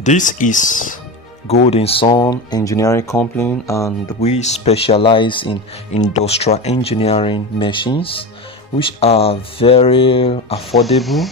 This is Golden Sun Engineering Company, and we specialize in industrial engineering machines which are very affordable,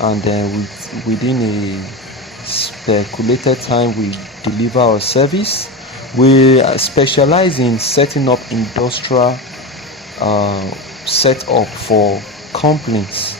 and within a speculated time we deliver our service. We specialize in setting up industrial setup for companies,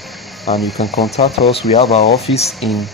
and you can contact us. We have our office in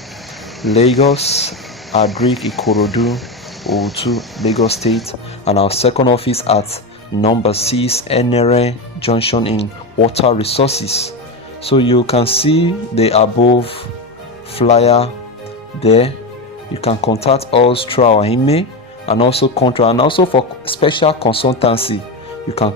Lagos, Adric Ikorodu, O2, Lagos State, and our second office at number 6 Enere Junction in Water Resources. So you can see the above flyer there. You can contact us through our email, and also contract, and also for special consultancy you can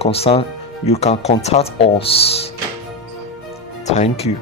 contact us. Thank you.